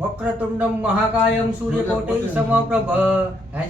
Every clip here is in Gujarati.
વક્રતુંડમ મહાકાયમ સૂર્યકોટિ સમપ્રભ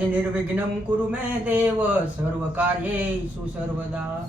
નિર્વિઘ્નમ કુરુ મે દેવ સર્વ કાર્યેષુ સર્વદા.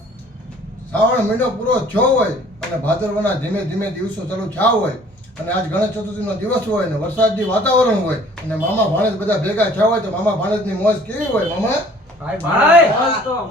શ્રાવણ મહિનો પૂરો થયો હોય અને ભાદરવાના ધીમે ધીમે દિવસો ચાલુ થયા હોય અને આજ ગણેશ ચતુર્થીનો દિવસ હોય ને વરસાદની વાતાવરણ હોય અને મામા ભાણેજ બધા ભેગા થયા હોય તો મામા ભાણેજની મોજ કેવી હોય મામા? ભાઈ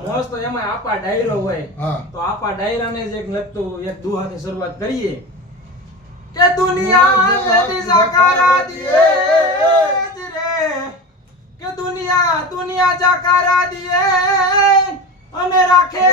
મોજ તો એમાં આપા ડાયરો હોય. હા, તો આપા ડાયરાને જ એક લગતું એક દુહાથી શરૂઆત કરીએ કે દુનિયા નદી જાકારા દિએ રે કે દુનિયા જાકારા દિએ અને રાખે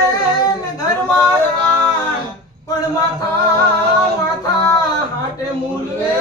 ને ઘરમાં રાણ પણ માથા હાટે મૂલવે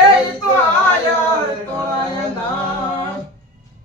એ તો આયર તો આયના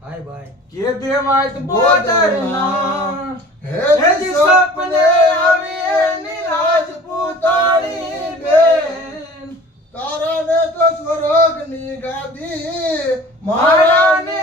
ભાઈ ભાઈ કે દેવાય બોદરના હે હેજી સપને આવી એની રાજપૂતાણી બેન તારાને તો સ્વર્ગની ગાદી મારાને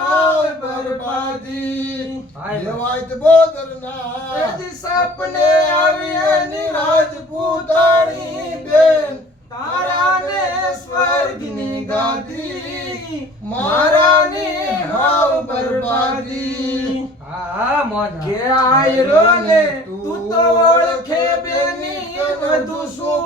હાલ બરબાદી દેવાય તો બોદરના હેજી સપને આવી એની રાજપૂતાણી બેન તારાને સ્વર્ગની ગાદી મારાને હાવ બરબાદી. હા મોજ કે આયરો ને તું તો ઓળખે બેની વધુ શું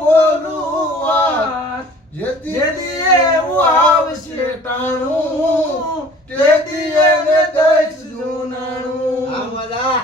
બોલું વાત જેથી જેદી એવું આવશે ટાણું તેદી એને દઈશ જૂનાણું.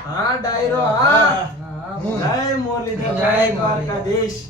હા ડાયરો હા જય મુરલીધર જય દ્વારકાધીશ.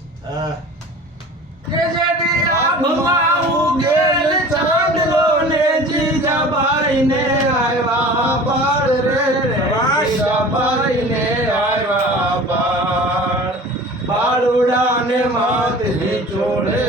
કે જેદી આભમાં ઉગેલ ચાંદલો ને જીજાબાઈ ને આવ્યા બાળ રે જીજાબાઈ ને આવ્યા બાળુડા ને માથે ચોળે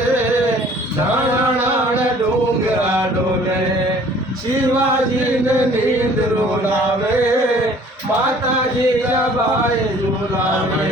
ધાણા ડુંગરા ડોલે શિવાજી ને નીંદ રોલાવે માતાજી જબાઈ ઝુલાવે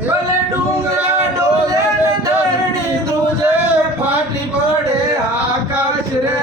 બોલે ડુંગરા ડોલે ધરણી ધ્રુજે ફાટી પડે આકાશ રે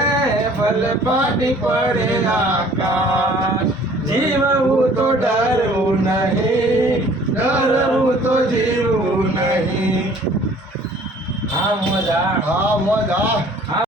ભલે ફાટી પડે આકાશ જીવવું તો ડરવું નહીં ડરવું તો જીવવું નહીં. હા મોજા હા મોજ હા